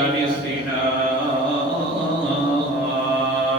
عن الثناء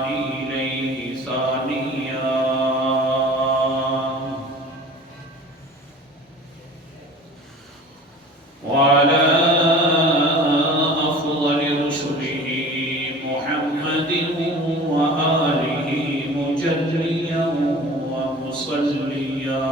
إليه ثانيا وعلى أفضل رسله محمد وآله مجليا ومصليا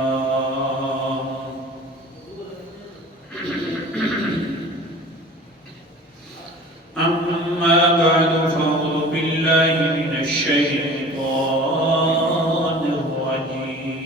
أما بعد فأعوذ بالله من الشيطان الرجيم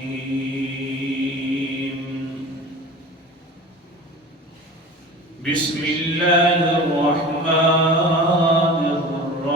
بسم الله الرحمن الرحيم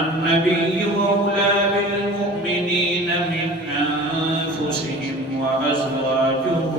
النبي أولى بالمؤمنين من أنفسهم وأزواجه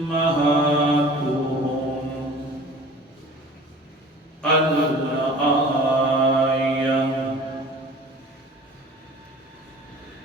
أمهاتهم الآية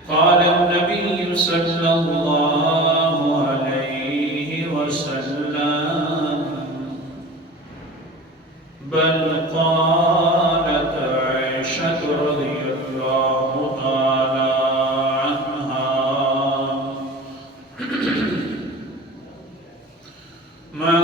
قال النبي صلى الله عليه وسلم بل قالت عائشة رضي الله تعالى عنها من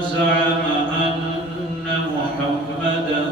زعم أن محمدا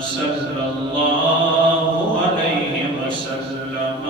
صلى الله عليه وسلم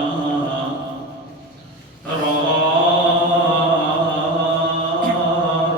رأى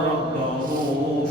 ربه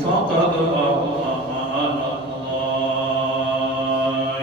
فقد أظلم على الله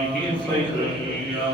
خيرا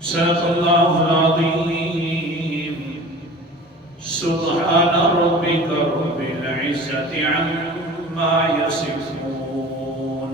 صدق الله العظيم سبحان ربك رب العزة عما يصفون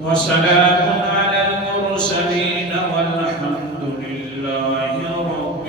وسلام على المرسلين والحمد لله رب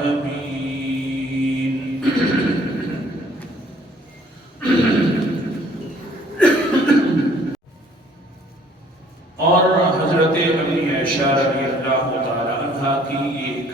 العالمين اور حضرت ابی عائشہ رضی اللہ تعالی عنہ کی ایک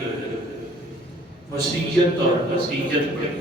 وصیت اور نصیحت پڑھی ہے۔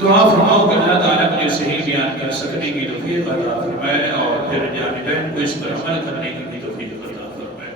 دعا فرماؤ کہ اللہ تعالیٰ مجھے صحیح بیان کر سکنے کی توفیق عطا فرمائے اور پھر جانبین کو اس پر عمل کرنے کی بھی توفیق عطا فرمائے۔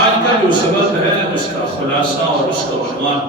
آج کا جو سبق ہے اس کا خلاصہ اور اس کا عنوان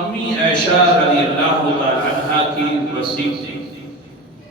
امی عائشہ رضی اللہ تعالی عنہ کی وصیت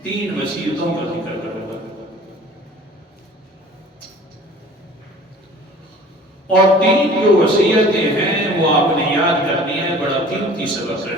3 وصیتوں کا ذکر کروں گا، اور 3 جو وصیتیں ہیں وہ آپ نے یاد کرنی ہے، بڑا قیمتی سبق ہے۔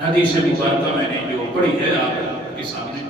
حدیث مبارکہ میں نے جو پڑھی ہے آپ کے سامنے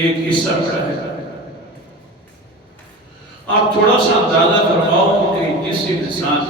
ایک حصہ پڑھا ہے، آپ تھوڑا سا اندازہ فرماؤ کہ جس انسان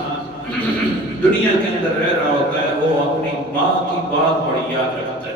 دنیا کے اندر رہ رہا ہوتا ہے وہ اپنی ماں کی بات بڑی یاد رکھتا ہے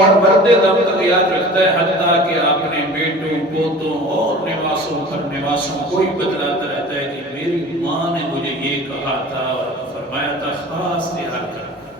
اور مرتے دم تک یاد رکھتا ہے، حتیٰ کہ اپنے بیٹوں پوتوں اور نواسوں پر نواسوں کو ہی بتلاتا رہتا ہے کہ میری ماں نے مجھے یہ کہا تھا اور فرمایا تھا، خاص یاد کرتا۔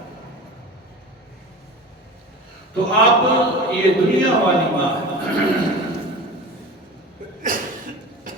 تو آپ یہ دنیا والی ماں ہے،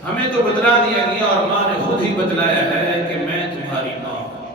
ہمیں تو بتلا دیا گیا اور ماں نے خود ہی بتلایا ہے کہ میں تمہاری ماں ہوں،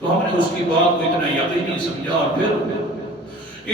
تو ہم نے اس کی بات کو اتنا یقینی سمجھا اور پھر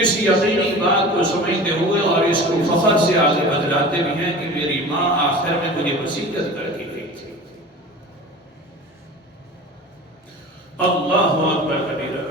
اس یقینی بات کو سمجھتے ہوئے اور اس کو فخر سے آگے بتلاتے بھی ہیں کہ میری ماں آخر میں مجھے وصیت کر کے گئی تھی۔ اللہ اکبر کبیرہ۔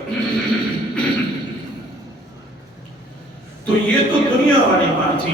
تو یہ تو دنیا والی ماں تھی،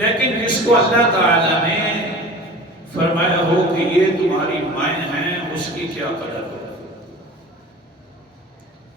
لیکن جس کو اللہ تعالیٰ نے فرمایا ہو کہ یہ تمہاری مائیں ہیں، اس کی کیا قدر ہو۔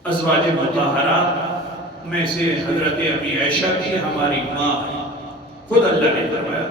ازواج مطہرات میں سے حضرت ابی عائشہ کی ہماری ماں ہے، خود اللہ نے فرمایا۔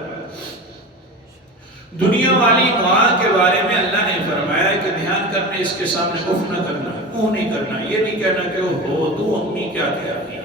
دنیا والی ماں کے بارے میں اللہ نے فرمایا کہ دھیان کرنا، اس کے سامنے اف نہ کرنا، منہ نہیں کرنا، یہ نہیں کہنا کہ ہو تو امی کیا کہہ رہی ہے۔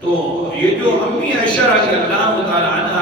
تو یہ جو امی عائشہ رضی اللہ تعالی عنہ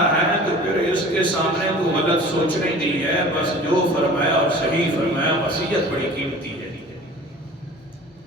سامنے تو غلط سوچنا ہی نہیں ہے، بس جو فرمایا اور صحیح فرمایا، وصیت بڑی قیمتی ہے۔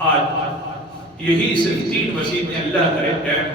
آج یہی صرف 3 وصیتیں، اللہ کرے ٹائم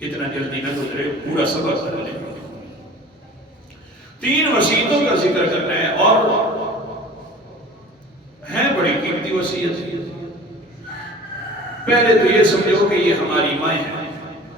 اتنا جلدی نہ گزرے، پورا سبق کر لیں۔ 3 وصیتوں کا ذکر کرنا ہے اور ہیں بڑی قیمتی وصیت۔ پہلے تو یہ سمجھو کہ یہ ہماری مائیں ہیں،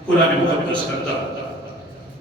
قرآن مقدس کرتا۔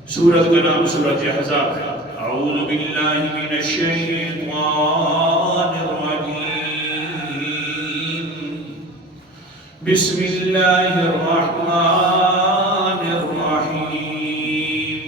سورت کا نام سورت احزاب ہے۔ اعوذ باللہ من الشیطان الرجیم، بسم اللہ الرحمن الرحیم۔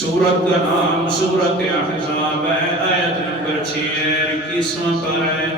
سورت کا نام سورت احزاب ہے، آیت نمبر 6 پر ہے۔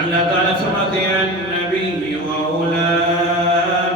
اللہ تعالیٰ فرماتے ہیں النبی اولا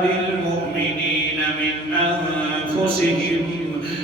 بالمؤمنین من انفسهم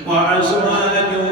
وازواجه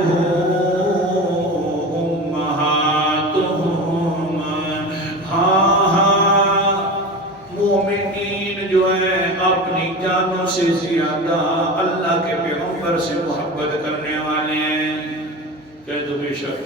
امہاتهم۔ ہاں مومنین جو ہیں اپنی جانوں سے زیادہ اللہ کے پیغمبر سے محبت کرنے والے ہیں۔ کہہ دو بے شک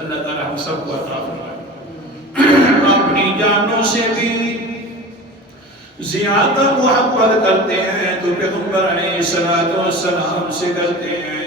اللہ تعالیٰ ہم سب کو عطا فرمائے، اپنی جانوں سے بھی زیادہ محبت کرتے ہیں تو پیغمبر علیہ السلام سے کرتے ہیں۔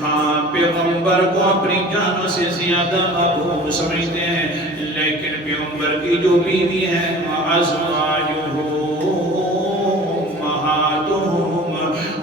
ہاں پیغمبر کو اپنی جانوں سے زیادہ محبوب سمجھتے ہیں، لیکن پیغمبر کی جو بیوی ہے وَأَزْوَاجُهُ أُمَّهَاتُهُمْ،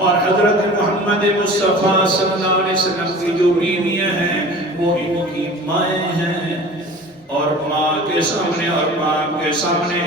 اور حضرت محمد مصطفیٰ صلی اللہ علیہ وسلم کی جو بیویاں ہیں وہ ان کی مائیں ہیں۔ اور ماں کے سامنے اور باپ کے سامنے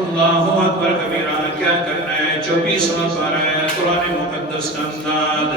اللہ اکبر کبیرہ کیا کرنا ہے؟ 24واں پارہ ہے قرآن مقدس کا انداز۔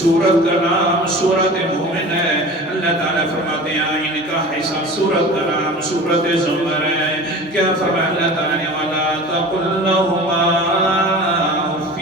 سورت کا نام سورت مومن ہے۔ اللہ تعالیٰ فرماتے ہیں ان کا حصہ سورت کا نام سورت زمر ہے۔ کیا فرمایا اللہ تعالیٰ نے؟ وَلَا تَقُلْ لَهُمَا أُفٍّ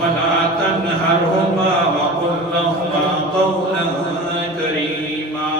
وَلَا تَنْهَرْهُمَا وَقُلْ لَهُمَا قَوْلًا كَرِيمًا۔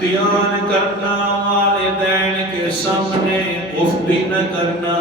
دھیان کرنا والدین کے سامنے اف بھی نہ کرنا،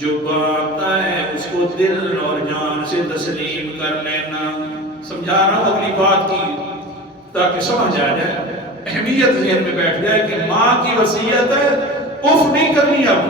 جو بات ہے اس کو دل اور جان سے تسلیم کر لینا۔ سمجھا رہا ہوں اگلی بات کی تاکہ سمجھ آ جائے، اہمیت ذہن میں بیٹھ جائے کہ ماں کی وصیت ہے اف نہیں کرنی۔ اب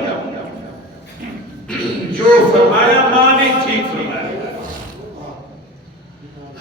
جو فرمایا ماں نے ٹھیک فرمایا۔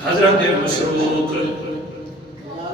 حضرت مسروق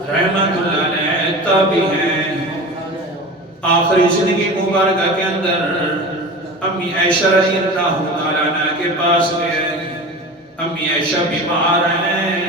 رحمت اللہ علیہ تابعی ہیں، آخری زندگی مبارکہ کے اندر امی عائشہ رضی اللہ تعالیٰ عنہ کے پاس گئے۔ امی عائشہ بیمار ہیں،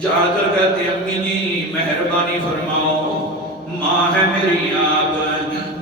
جا کر کہتے ہیں امی جی مہربانی فرماؤ، ماں ہے میری آپ،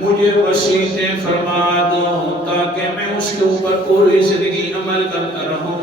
مجھے وصیتیں فرما دو تاکہ میں اس کے اوپر پوری زندگی عمل کرتا رہوں،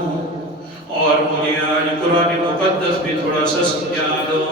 اور مجھے آج قرآن مقدس بھی تھوڑا سا سمجھا دو۔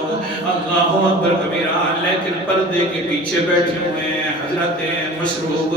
اللہ اکبر کبیرہ، لیکن پردے کے پیچھے بیٹھے ہوئے ہیں حضرت مسروق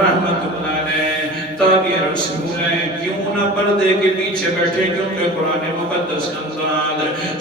رحمت اللہ علیہ تابعی رسول ہیں۔ کیوں نہ پردے کے پیچھے بیٹھے؟ کیونکہ قرآن مقدس کا انداز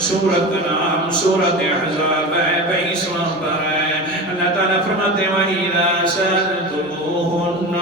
سورت کا نام سورت احزاب ہے، 22واں پارہ ہے۔ اللہ تعالیٰ فرماتے ہیں وَإِذَا سَأَلْتُمُوهُنَّ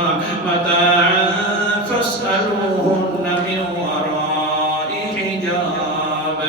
مَتَاعًا فَاسْأَلُوهُنَّ مِنْ وَرَاءِ حِجَابٍ۔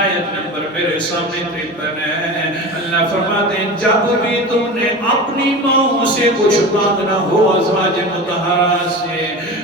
آیت نمبر میرے سامنے 53 ہے۔ اللہ فرماتے ہیں جب بھی تم نے اپنی ماں سے کچھ مانگنا ہو ازواج مطہرات سے،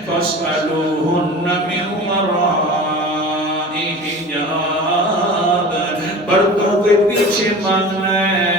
فَاسْأَلُوهُنَّ مِنْ وَرَاءِ حِجَابٍ، پردوں کے پیچھے مانگنا ہے۔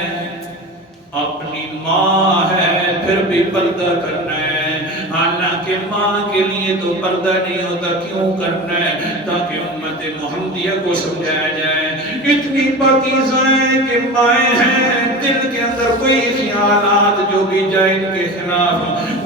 اپنی ماں ہے پھر بھی پردہ کرنا ہے، حالانکہ ماں کے لیے تو پردہ نہیں ہوتا، کیوں کرنا ہے؟ تاکہ امت محمدیہ کو سمجھایا جائے اتنی پاکیزہ ہیں کہ مائیں ہیں، دل کے اندر کوئی خیالات جو بھی جائے ان کے خلاف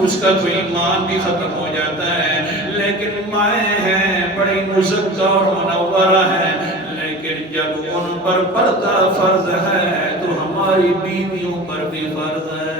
اس کا تو ایمان بھی ختم ہو جاتا ہے، لیکن مائیں ہیں بڑی مزکہ اور منورہ ہیں، لیکن جب ان پر پردہ فرض ہے تو ہماری بیویوں پر بھی فرض ہے۔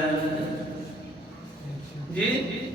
جی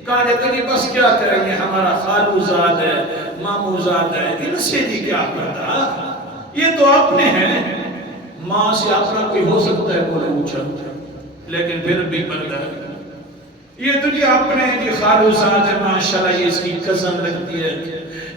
کہا جاتا ہے بس کیا کریں گے، ہمارا خالو زاد ہے مامو زاد ہے، ان سے بھی کیا پردہ، یہ تو اپنے ہیں۔ ماں سے اپنا کوئی ہو سکتا ہے بولے اونچا، لیکن پھر بھی پردہ ہے۔ یہ تو جی اپنے جی خالو صاحب ہے ماشاءاللہ یہ اس کی کزن لگتی ہے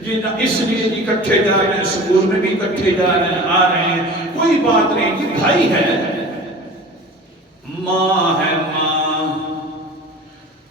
جی اس لیے جی کٹھے جا رہے ہیں سکول میں بھی کٹھے جا رہے ہیں آ رہے ہیں کوئی بات نہیں جی بھائی ہے ماں ہے ماں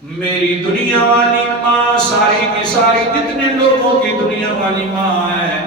میری دنیا والی ماں ساری کی ساری جتنے لوگوں کی دنیا والی ماں ہے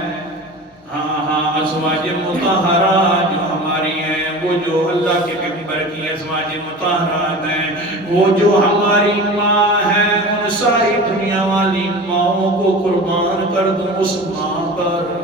ہاں ہاں ازواج مطہرات جو ہماری ہیں وہ جو اللہ کے پیغمبر کی ازواج مطہرات ہیں وہ جو ہماری ماں ہے ان ساری دنیا والی ماں کو قربان کر دوں اس ماں پر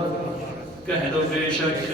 کہہ دو بے شک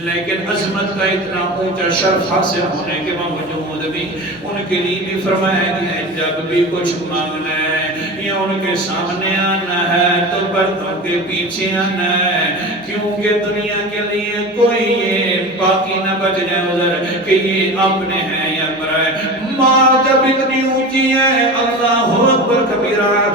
لیکن عظمت کا اتنا اونچا شرف حاصل ہونے کے باوجود بھی ان کے لیے بھی فرمایا گیا ہے جب بھی کچھ مانگنا ہے یا ان کے سامنے آنا ہے تو پردوں کے پیچھے آنا ہے کیونکہ دنیا کے لیے کوئی یہ باقی نہ بچ جائے ادھر کہ یہ اپنے ہیں یا برائے ماں جب اتنی اونچی ہے اللہ اکبر کبیرہ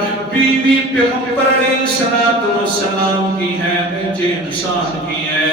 بیوی پیغمبر علیہ السلام کی ہے اونچے انسان کی ہے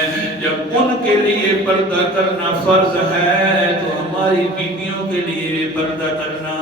جب ان کے لیے پردہ کرنا فرض ہے تو ہماری بیویوں کے لیے پردہ کرنا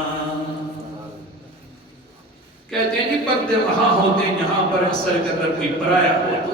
کہتے ہیں کہ پردے وہاں ہوتے ہیں جہاں پر اثر کر کوئی پرایا ہو تو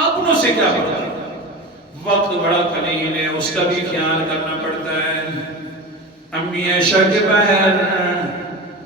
اپنوں سے کیا پڑتا وقت بڑا قلیل ہے اس کا بھی خیال کرنا پڑتا ہے امی عائشہ کے باہر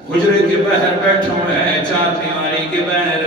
حجرے کے باہر بیٹھے ہوئے ہیں چار دیواری کے باہر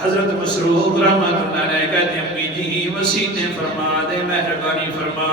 حضرت مسروق رحمت اللہ علیہ کہتے ہیں امی جی وصیتیں فرما دے مہربانی فرما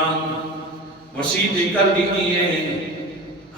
وصیتیں کر دیجئے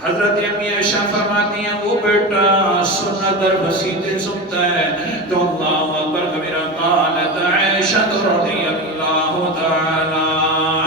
حضرت امی عائشہ فرماتی ہیں وہ بیٹا سننا در وصیتیں سنتا ہے تو اللہ اکبر کبیرہ قالت عائشہ رضی اللہ تعالی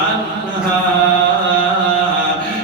عنہا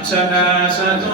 ثلاثة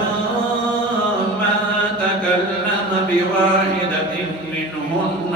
من تكلم بواحدة منهن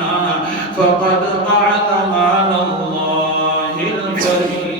فقد أعظم على الله الفرية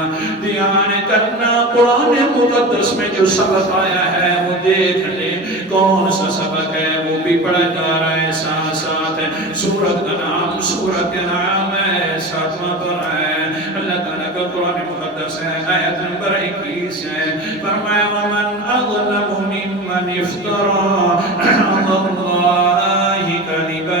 دھیان کرنا قرآن مقدس میں جو سبق آیا ہے وہ دیکھ لے کون سا سبق ہے وہ بھی پڑھا جا رہا ہے ساتھ ساتھ سورت کا نام سورت کا نام ہے ساتواں پڑھا ہے اللہ تعالیٰ کا قرآن مقدس ہے آیت نمبر 21 ہے فرمایا ومن اظلم ممن افترى على الله كذبا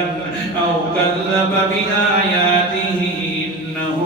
او كذب بآياته انه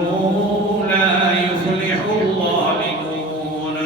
لا يفلح الظالمون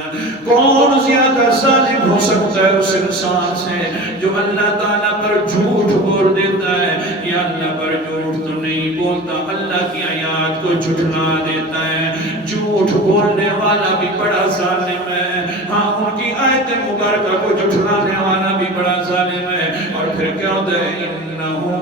کون زیادہ ظالم ہو سکتا ہے اس انسان سے جو اللہ تعالیٰ پر جھوٹ بول دیتا ہے یا اللہ پر جھوٹ تو نہیں بولتا اللہ کی آیات کو جھٹلا دیتا ہے جھوٹ بولنے والا بھی بڑا ظالم ہے ہاں ان کی آیت مبارکہ کو جھٹلانے والا بھی بڑا ظالم ہے اور پھر کیا ہوتا ہے انہو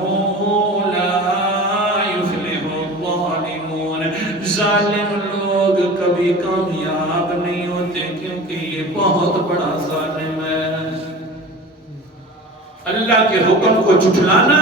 لا یفلح الظالمون ظالم لوگ کبھی کامیاب نہیں ہوتے کیونکہ یہ بہت بڑا ظالم ہے اللہ کے حکم کو جھٹلانا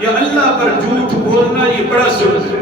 یا اللہ پر جھوٹ بولنا یہ بڑا ظلم ہے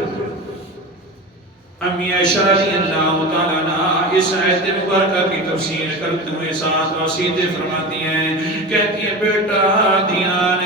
امی عائشہ رضی اللہ تعالیٰ عنہ اس آیت مبارکہ کی تفسیر کرتے ہوئے ساتھ وصیتیں فرماتی ہیں کہتی ہے بیٹا دھیان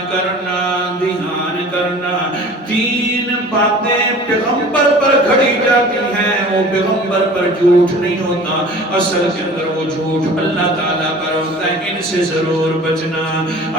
کرنا تین باتیں پیغمبر پر گھڑی جاتی ہیں وہ پیغمبر پر جھوٹ نہیں ہوتا اصل کے اندر وہ جھوٹ اللہ تعالیٰ پر ہوتا ہے ان سے ضرور بچنا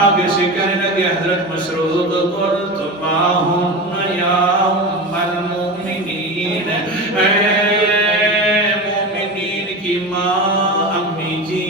آگے سے کہنے لگے حضرت مسعود قلت ما ہن یا ام المؤمنین اے مومنین کی ماں امی جی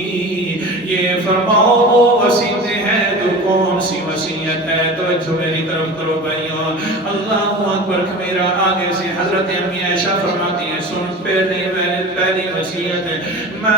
یہ فرماؤ وہ وصیتیں ہیں تو کون سی وصیت ہے توجہ میری طرف کرو بھائیوں اللہ اکبر میرا آگے سے حضرت امی عائشہ فرماتی ہیں سن پہلی وصیت ہے ما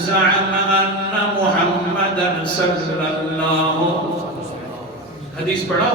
زعم ان محمدا صلی اللہ حدیث پڑھا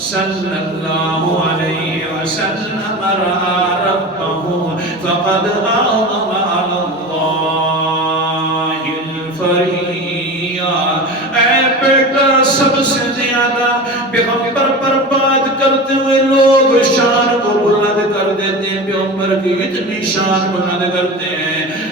صلی اللہ علیہ وسلم رأى ربه فقد أعظم على الله الفرية اے بیٹا سب سے زیادہ پیغمبر پر بات کرتے ہوئے لوگ شان کو بلند کر دیتے ہیں پیغمبر کی اتنی شان بلند کرتے ہیں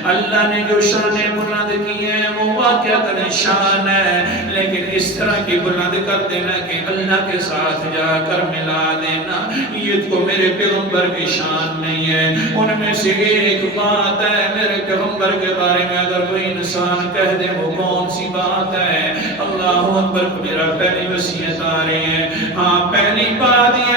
اللہ نے جو شانیں بلند کی ہیں وہ واقعہ شان ہے لیکن اس طرح کی بلند کر دینا کہ اللہ کے ساتھ جا کر ملا دینا یہ تو میرے پیغمبر کی شان نہیں ہے. ان میں سے ایک بات ہے میرے پیغمبر کے بارے میں اگر کوئی انسان کہہ دے وہ کون سی بات ہے؟ اللہ اکبر. میرا پہلی وصیت آ رہی ہے. ہاں پہلی بات یہ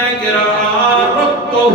ہے کہ رہا ربہ،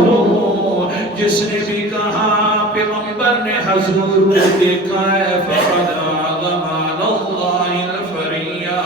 جس نے بھی کہا پیغمبر نے حضور کو دیکھا ہے، فقد اعظم علی اللہ الفریہ،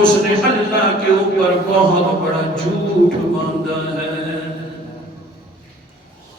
اس نے اللہ کے اوپر بہت بڑا جھوٹ باندھا ہے.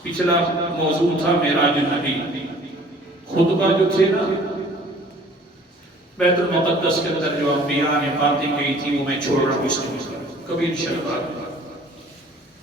پچھلا موضوع تھا معراج النبی. خطبہ جو تھے نا بیت المقدس کے اندر جو انبیاء نے باتیں کہی تھی وہ میں چھوڑ رہا ہوں اس کے کبھی انشاءاللہ.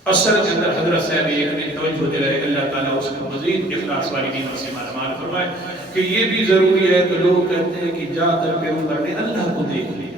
اصل کے اندر حضرت صاحب ایک دن توجہ دے رہے، اللہ تعالیٰ اس کو مزید اخلاص والی دینوں سے مالامال فرمائے کہ یہ بھی ضروری ہے کہ لوگ کہتے ہیں کہ جا کر پیغمبر نے اللہ کو دیکھ لیا،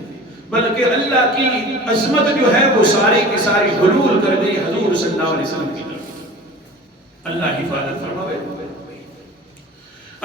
بلکہ اللہ کی عظمت جو ہے وہ ساری کی ساری حلول کر گئی حضور صلی اللہ علیہ وسلم کی طرف. اللہ حفاظت فرمائے.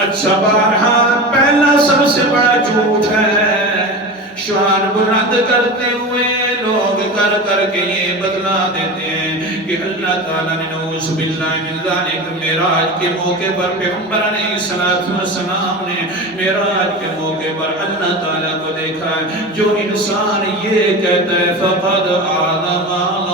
اچھا بہرحال پہلا سب سے بڑا جھوٹ ہے شان بلند کرتے ہوئے لوگ کر کر کے یہ بدلا دیتے ہیں کہ اللہ تعالیٰ نے نعوذ باللہ من ذالک معراج کے موقع پر پیغمبر علیہ السلام نے معراج کے موقع پر اللہ تعالیٰ کو دیکھا ہے. جو انسان یہ کہتا ہے فقد اعظم علی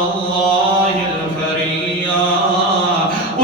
اللہ الفریہ،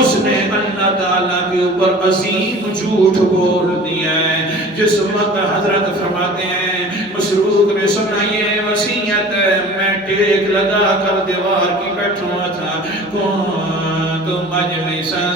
اس نے اللہ تعالیٰ کے اوپر عظیم جھوٹ بول دیا ہے. جس وقت حضرت فرماتے ہیں مسروق نے سنا یہ وصیت ہے، میں ٹیک لگا کر دیوار کی بیٹھا ہوا تھا. کنت مجلسا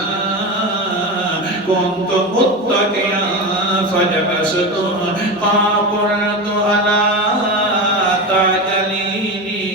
کنت متکئا فجلست فقلت الا تعجلینی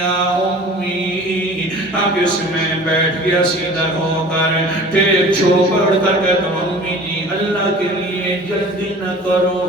یا امی. اب اس میں بیٹھ گیا سیدھا ہو کر ٹیک چھوڑ کر کہ تم امی جی اللہ کے لیے جلدی نہ کرو،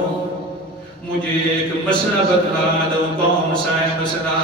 مجھے ایک مسئلہ بتلا دو. کون سا ہے مسئلہ؟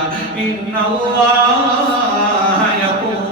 ان اللہ یقول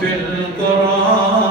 فی القرآن،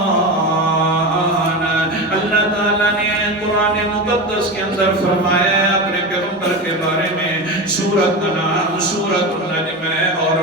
اللہ تعالیٰ نے قرآن مقدس کے اندر فرمایا ہے اپنے پیغمبر کے بارے میں. سورۃ کا نام سورۃ النجم ہے اور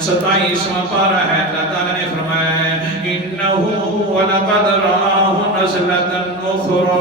27واں پارہ ہے. اللہ تعالیٰ نے فرمایا ہے انہو ولقد رآہ نزلۃ اخری،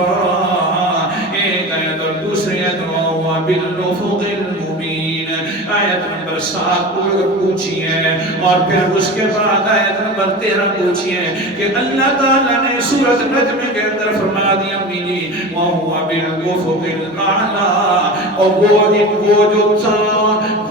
ایک آیت اور دوسری آیت وَهُوَ بِالْأُفُقِ الْمُبِينِ، آیت نمبر 7 پوچھی ہے اور پھر اس کے بعد آیت نمبر 13 پوچھی ہے کہ اللہ تعالیٰ نے سورۃ نجم کے اندر فرما دیا امی جی وَهُوَ بِالْأُفُقِ الْأَعْلَى، اور وہ جو تھا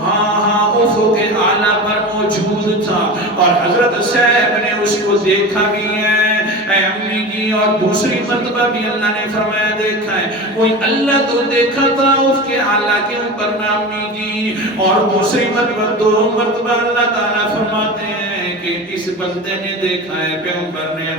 ہاں افق اعلیٰ پر موجود تھا اور حضرت صاحب نے اس کو دیکھا بھی ہے اے امی جی. اور دوسری مرتبہ بھی اللہ نے فرمایا دیکھا ہے. کوئی اللہ تو دیکھا تھا اس کے اعلیٰ کے اوپر میں امی جی، اور دوسری مرتبہ 2 مرتبہ اللہ تعالیٰ فرماتے ہیں کہ اس بندے نے دیکھا ہے پیغمبر نے.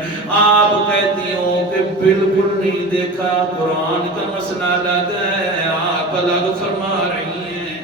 آپ کہتی ہو کہ بالکل نہیں دیکھا، قرآن کا مسئلہ الگ ہے، آپ الگ فرما رہی ہیں.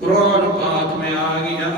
قرآن پاک میں آ گیا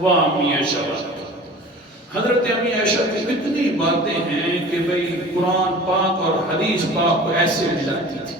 واہ امی عائشہ. حضرت امی عائشہ کی اتنی باتیں ہیں کہ بھئی قرآن پاک اور حدیث پاک کو ایسے ملاتی تھی.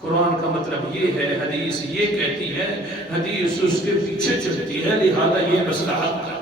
قرآن کا مطلب یہ ہے، حدیث یہ کہتی ہے، حدیث اس کے پیچھے چلتی ہے، لہذا یہ مسئلہ حق ہے.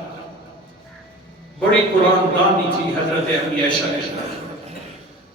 بڑی قرآن دانی تھی حضرت امی عائشہ کے ساتھ.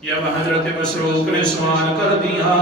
جب حضرت مسروق نے سوال کر دیا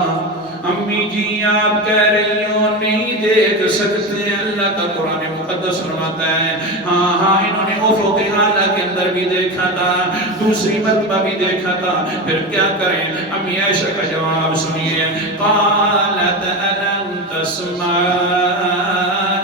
امی جی آپ کہہ رہی ہو نہیں دیکھ سکتے، اللہ کا قرآن مقدس فرماتا ہے ہاں انہوں نے افق اعلیٰ کے اندر بھی دیکھا تھا، دوسری مرتبہ بھی دیکھا تھا، پھر کیا کریں؟ امی عائشہ کا جواب سنیے. قالت الم تسمع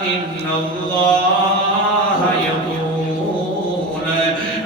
ان اللہ یقول،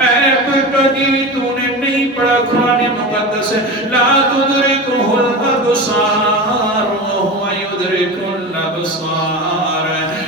اے بیٹی تو نے نہیں پڑھا قرآن مقدس لا تدرکہ الابصار وهو يدرك الابصار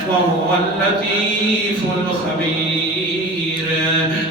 وهو اللطيف الخبير.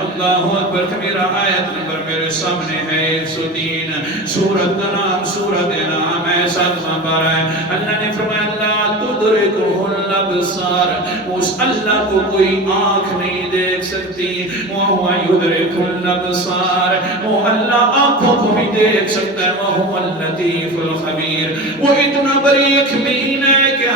اللہ اکبر کبیرہ. آیت نمبر میرے سامنے ہے 103، سورت کا نام سورت انعام ہے 7واں پارہ ہے. اللہ نے فرمایا لا تدرکہ الابصار الابصار، اس اللہ کو کوئی آنکھ نہیں دیکھ سکتی، وَهُوَ يُدْرِكُ الابصار، وہ اللہ آنکھوں کو بھی دیکھ سکتا ہے، وَهُوَ اللطیف الخبیر، وہ اتنا باریک بین ہے کہ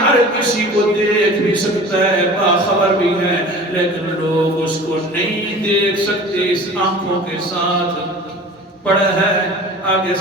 ہر کسی کو دیکھ بھی سکتا ہے، باخبر بھی ہے، لیکن لوگ اس کو نہیں دیکھ سکتے اس آنکھوں کے ساتھ۔ پڑھا ہے آگے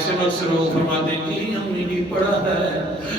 سے مصروف فرماتے ہیں کہ امی جی پڑھا ہے،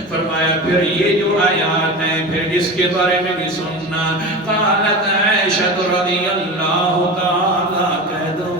فرمایا پھر یہ جو آیات ہیں پھر اس کے بارے میں بھی سننا، قالت عائشہ رضی اللہ تعالی، کہہ دو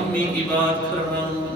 امی کی بات کر رہا ہوں،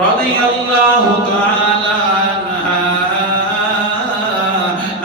رضی اللہ تعالی عنہا،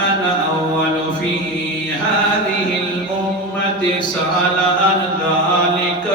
انا اول فی هذه الامت سأل عن ذلك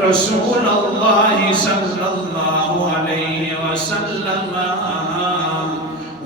رسول اللہ صلی اللہ علیہ وسلم،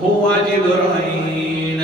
ہوا جبرائیل۔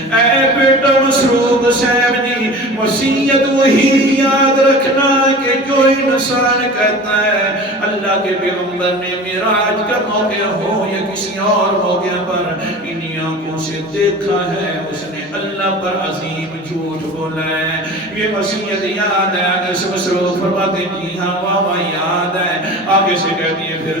اے بیٹا مسروق صاحب جی، وصیت وہی یاد رکھنا کہ جو انسان کہتا ہے اللہ کے پیغمبر نے معراج کا موقع ہو یا کسی اور موقع پر انہی آنکھوں سے دیکھا ہے، اس نے اللہ پر عظیم جھوٹ بولا ہے۔ یہ وصیت یاد ہے، آگے سے مسروق فرماتے ہیں جی ہاں واہ یاد ہے، آگے سے کہتی ہے پھر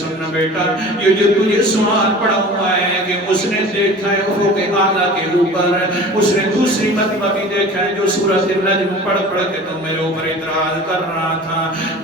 سننا بیٹا، یہ جو تجھے سوال پڑا ہوا ہے کہ اس نے دیکھا ہے افق اعلیٰ کے اوپر، اس نے دوسری مرتبہ بھی دیکھا ہے جو سورۃ النجم پڑھ کے تو میرے اوپر اعتراض کر رہا تھا،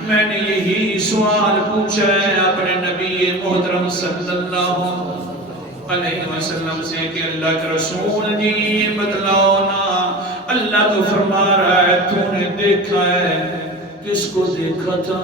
میں نے یہی سوال پوچھا ہے اپنے نبی محترم صلی اللہ علیہ وسلم سے کہ اللہ کے رسول جی یہ بتلاؤ نا، اللہ تو فرما رہا ہے تو نے دیکھا ہے، کس کو دیکھا تھا؟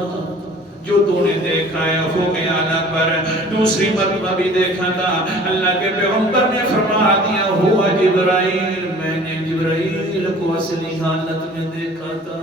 جو تو نے دیکھا ہے افق اعلیٰ پر، دوسری مرتبہ بھی دیکھا تھا، اللہ کے پیغمبر نے فرما دیا ہوا جبرائیل، میں نے جبرائیل کو اصلی حالت میں دیکھا تھا،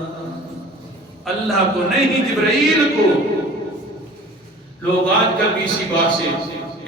اللہ کو نہیں جبرائیل کو۔ لوگ آج کل بھی اسی بات سے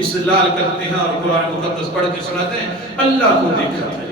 استدلال کرتے ہیں اور قرآن مقدس پڑھ کے سناتے ہیں اللہ کو دیکھا تھا۔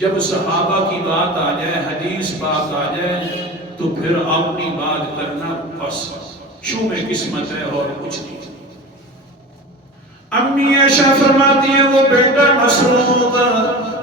جب صحابہ کی بات آ جائے، حدیث بات آ جائے تو پھر اپنی بات کرنا بس شوم قسمت ہے اور کچھ نہیں۔ امی عائشہ فرماتی ہیں وہ بیٹا مسروق،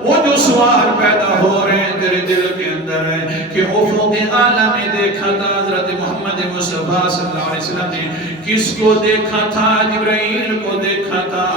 وہ جو سوال پیدا ہو رہے ہیں تیرے دل کے اندر ہے کہ افق اعلیٰ میں دیکھا تھا حضرت محمد مصطفیٰ صلی اللہ علیہ وسلم نے، کس کو دیکھا تھا؟ جبرائیل کو دیکھا تھا۔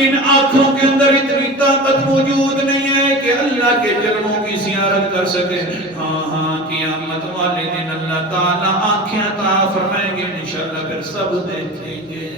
ان آنکھوں کے اندر اتنی طاقت موجود نہیں ہے کہ اللہ کے جلووں کی زیارت کر سکے۔ ہاں ہاں قیامت والے دن اللہ تعالیٰ آنکھیں عطا فرمائیں گے، انشاءاللہ پھر سب دیکھیں گے،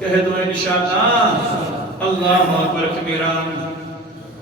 کہہ دو انشاءاللہ، اللہ اکبر کبیرہ۔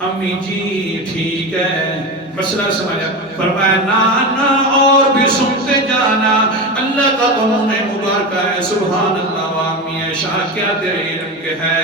امی جی ٹھیک ہے مسئلہ سمجھا، فرمایا نانا اور بھی سنتے جانا، اللہ کا قانون مبارکہ ہے، سبحان اللہ۔ امی عائشہ کیا تیرے علم کے ہے،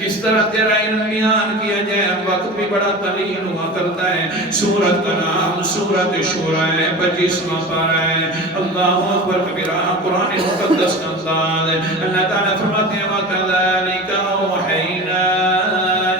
کس طرح تیرا علم بیان کیا جائے، وقت بھی بڑا قلیل ہوا کرتا ہے۔ سورت کا نام سورت شورى ہے، 25واں پارہ ہے، اللہ اکبر کبیرہ، قرآن مقدس کا انداز ہے۔ اللہ تعالیٰ فرماتے ہیں وَكَذَلِكَ أَوْحَيْنَا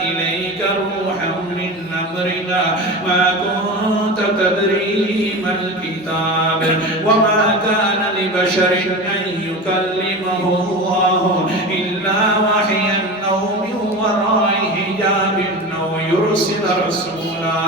إِلَيْكَ رُوحًا مِّنْ أَمْرِنَا مَا كُنتَ تَدْرِي مَا الْكِتَابُ وَمَا كَانَ لِبَشَرٍ أَن يُكَلِّمَهُ اللَّهُ إِلَّا وَحْيًا أَوْ مِن وَرَاءِ حِجَابٍ أَوْ يُرْسِلَ رَسُولًا۔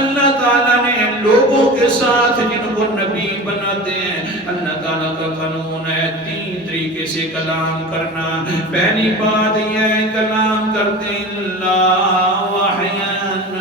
اللہ تعالیٰ نے لوگوں کے ساتھ جن کو نبی بناتے ہیں، اللہ تعالیٰ کا قانون ہے 3 طریقے سے کلام کرنا۔ پہلی بات یہ ہے کلام کرتے اللہ وحیان،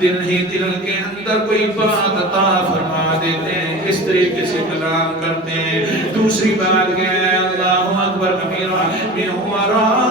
دل ہی دل کے اندر کوئی بات عطا فرما دیتے ہیں، اس طریقے سے کلام کرتے ہیں۔ دوسری بات کیا ہے اللہ اکبر کبیرہ، من وراء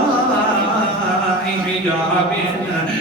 حجاب،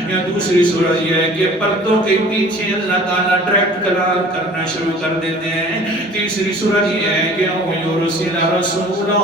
یا دوسری صورت یہ ہے کہ پردوں کے پیچھے اللہ تعالیٰ ڈائریکٹ کلام کرنا شروع کر دیتے ہیں۔ تیسری صورت یہ ہے کہ یرسل رسولا،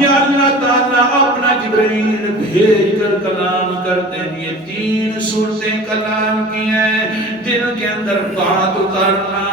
یا اللہ تعالیٰ اپنا جبرائیل بھیج کر کلام کرتے ہیں۔ یہ 3 صورتیں کلام کی ہیں، دل کے اندر بات اتارنا،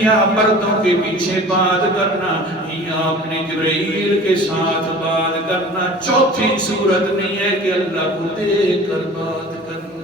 یا پردوں کے پیچھے بات کرنا، یا اپنے جبرائیل کے ساتھ بات کرنا۔ چوتھی صورت نہیں ہے کہ اللہ کو دیکھ کر بات کرنا۔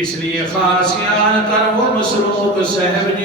اس لیے خاص یاد کر وہ مسروق صاحب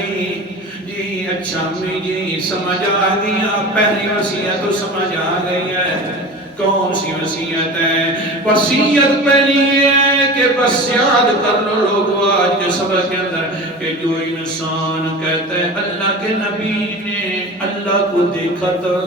جی اچھا امی جی سمجھ آ گیا، پہلی وصیت تو سمجھ آ گئی ہے۔ کون سی وصیت ہے؟ وصیت پہلی ہے کہ بس یاد کر لو لوگوں آج کے سبق کے اندر کہ جو انسان کہتا ہے اللہ کے نبی نے اللہ کو دیکھا تھا،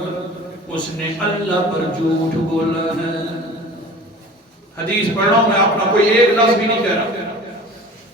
اس نے اللہ پر جھوٹ بولا ہے۔ حدیث پڑھ رہا ہوں میں، اپنا کوئی ایک لفظ بھی نہیں کہہ رہا،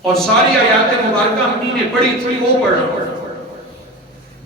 اور ساری آیات مبارکہ ہم نے پڑھی تھی وہ پڑھ رہا ہوں۔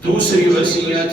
دوسری وصیت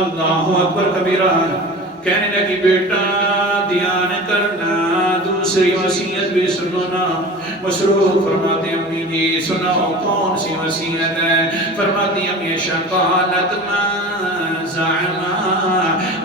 اللہ اکبر کبیرہ کہنے لگی بیٹا دھیان کرنا، دوسری وصیت بھی سننا۔ مصروف فرماتے امی جی سناؤ کون سی وصیت ہے؟ فرماتی امی قالت ما زعم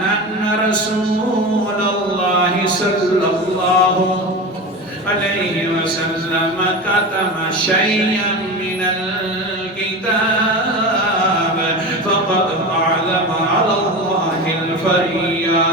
ان رسول اللہ صلی اللہ علیہ وسلم کتم شیئا من الکتاب فقد اعلم علی اللہ الفریہ۔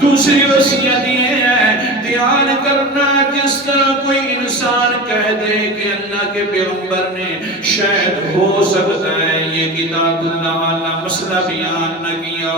دوسری وصیت یہ ہے دھیان کرنا، جس طرح کوئی انسان کہہ دے کہ اللہ کے پیغمبر نے شاید ہو سکتا ہے یہ کتاب اللہ والا مسئلہ بیان نہ کیا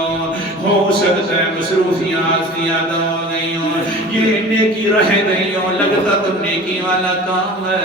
ہو سکتا ہے مصروفیات زیادہ ہو گئی ہو، یہ نیکی رہ گئی ہو، لگتا تو نیکی والا کام ہے،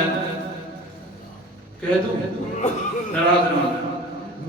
کہہ دوں ناراض نہ ہونا،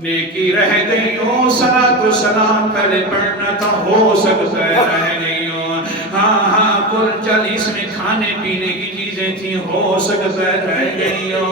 نیکی رہ گئی ہو، صلاۃ و سلام پہلے پڑھنا تھا، ہو سکتا ہے رہ گئی ہو، ہاں کل چل اس میں کھانے پینے کی چیزیں تھیں، ہو سکتا ہے رہ گئی ہو،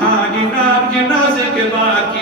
ہاں جنازے کے بعد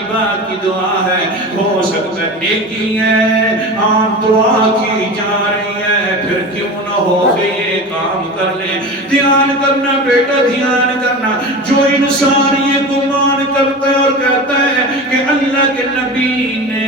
کی دعا ہے، ہو سکتا ہے نیکی ہے، ہاں دعا کی جا رہی ہے، پھر کیوں نہ ہو یہ کام کر لیں۔ دھیان کرنا بیٹا دھیان کرنا، جو انسان یہ گمان کرتا ہے اور کہتا ہے کہ اللہ کے نبی نے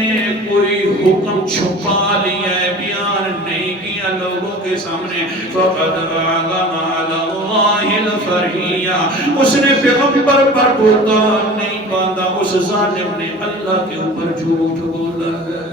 کوئی حکم چھپا لیا ہے، بیان نہیں کیا لوگوں کے سامنے، فقد اعلم علی اللہ الفریہ، اس نے پیغمبر پر بہتان نہیں باندھا، اس ظالم نے اللہ کے اوپر جھوٹ بولا ہے۔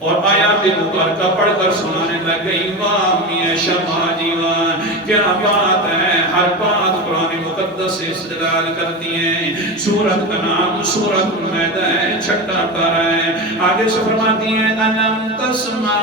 اور آیات مبارکہ پڑھ کر سنانے لگ گئی، واہ میاں شمع دیوان کیا بات ہے، ہر بات قرآن مقدس سے استدلال کرتی ہیں۔ سورت کا نام سورت المائدہ ہے، چھٹا پارہ ہے، آگے سے فرماتی ہیں أَلَمْ تَسْمَعْ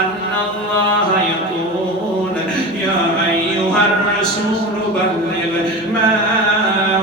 أَنَّ اللَّهَ يَقُولُ يَا أَيُّهَا الرَّسُولُ بَلِّغْ مَا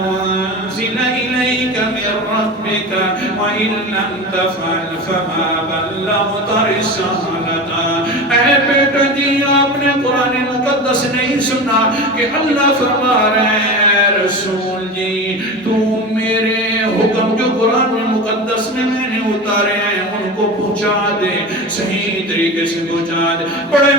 أُنزِلَ إِلَيْكَ مِن رَّبِّكَ وَإِن لَّمْ تَفْعَلْ فَمَا بَلَّغْتَ رِسَالَتَهُ۔ اے بیٹا جی آپ نے قرآن مقدس نہیں سنا کہ اللہ فرما رہے ہیں رسول جی تو میرے حکم جو قرآن مقدس میں نے اتارے ہیں ان کو پہنچا دے، صحیح طریقے سے پہنچا دے۔ بڑے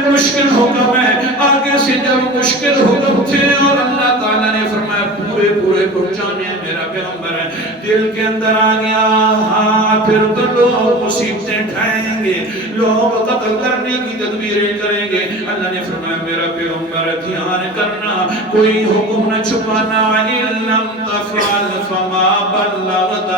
مشکل حکم ہے، آگے سے جب مشکل حکم تھے اور اللہ تعالیٰ نے فرمایا پورے پہنچانے ہیں میرا پیغمبر ہے، دل کے اندر آ گیا ہاں پھر تو لوگ مصیبتیں ڈھائیں گے، لوگ قتل کرنے کی تدبیریں کریں گے۔ اللہ نے فرمایا میرا پیغمبر دھیان کرنا، کوئی حکم نہ چھپانا، إِن لَّمْ تَفْعَلْ فَمَا بَلَّغْتَ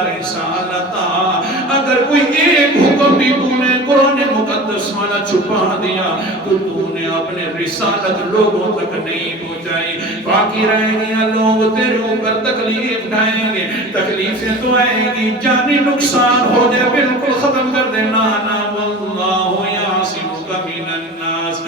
رِسَالَتَهُ۔ اگر کوئی ایک حکم بھی تو نے قرآن مقدس والا چھپا دیا تو تو نے اپنے رسالت لوگوں تک نہیں پہنچائی، باقی رہ گیا لوگ تیرے اوپر تکلیف ڈھائیں گے، تکلیفیں تو آئیں گی، جانی نقصان ہو جائے بالکل ختم کر دینا نا، واللہ یعصمک من الناس،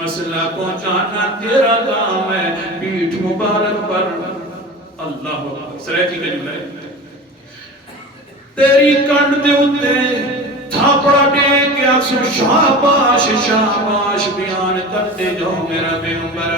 مسئلہ پہنچانا تیرا کام ہے، پیٹھ مبارک پر اللہ سرائکی کا جملہ ہے تیری کنڈ دے اتے تھاپڑا دے کے اکثر شاباش بیان کرتے جاؤ میرا پیغمبر،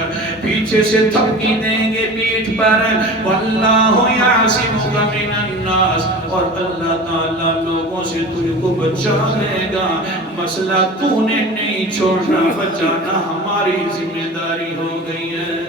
پیچھے سے تھپکی دیں گے پیٹھ پر، واللہ یعصمک من الناس، اور اللہ تعالیٰ لوگوں سے تجھ کو بچا لے گا، مسئلہ تو نے نہیں چھوڑنا، بچانا ہماری ذمہ داری ہو گئی ہے۔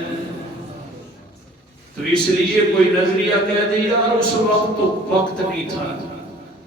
تو اس لیے کوئی نظریہ کہہ دے یار اس وقت تو وقت نہیں تھا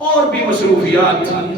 اور بھی مصروفیات تھی،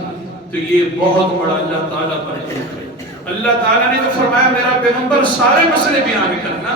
تو یہ بہت بڑا اللہ تعالیٰ پر جھوٹ ہے۔ اللہ تعالیٰ نے تو فرمایا میرا پیغمبر سارے مسئلے بیان کرنا،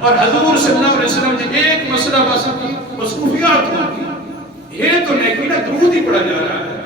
اور حضور صلی اللہ علیہ وسلم نے ایک مسئلہ بس مصروفیات ہوگی، یہ تو نیکی نہ درود ہی پڑھا جا رہا ہے۔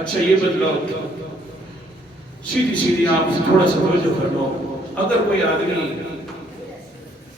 اچھا یہ بدلاؤ سیدھی آپ تھوڑا سا توجہ فرماؤ، اگر کوئی آدمی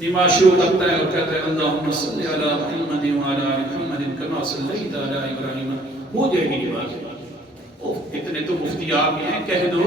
نماز شروع کرتا ہے اور کہتا ہے اللہم صلی علی محمد وعلی آل محمد کما صلیت علی ابراہیم، ہو جائے گی نماز۔ اتنے تو مفتی آپ ہیں، کہہ دو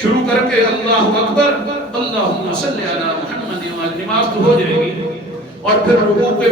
شروع کر کے اللہ اکبر اللہم صلی علی محمد نماز تو ہو جائے گی. اور پھر رکوع میں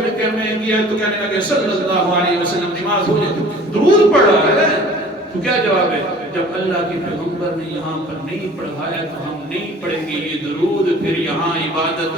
گیا تو کہنے لگے صلی اللہ علیہ وسلم نماز ہو جائے گی. درود پڑھ رہا ہے تو کیا جواب ہے؟ جب اللہ کے پیغمبر نے یہاں پر نہیں پڑھایا تو ہم نہیں پڑھیں گے یہ درود، پھر یہاں عبادت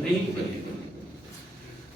نہیں پڑھیں گے.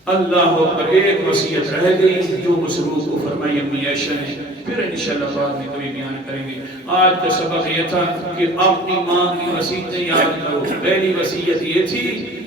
اللہ اکبر. ایک وصیت رہ گئی جو مصروف کو فرمائی امی عائشہ نے، پھر انشاءاللہ بعد میں کبھی بیان کریں گے. آج کا سبق یہ تھا کہ اپنی ماں کی وصیتیں یاد کرو. پہلی وصیت یہ تھی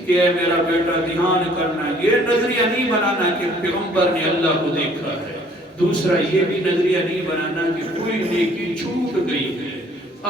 کہ اے میرا بیٹا دھیان کرنا، یہ نظریہ نہیں بنانا کہ پیغمبر نے اللہ کو دیکھا ہے. دوسرا یہ بھی نظریہ نہیں بنانا کہ کوئی نیکی چھوٹ گئی ہے.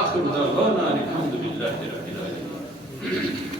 آخر دعوانا الحمدللہ رب العالمین.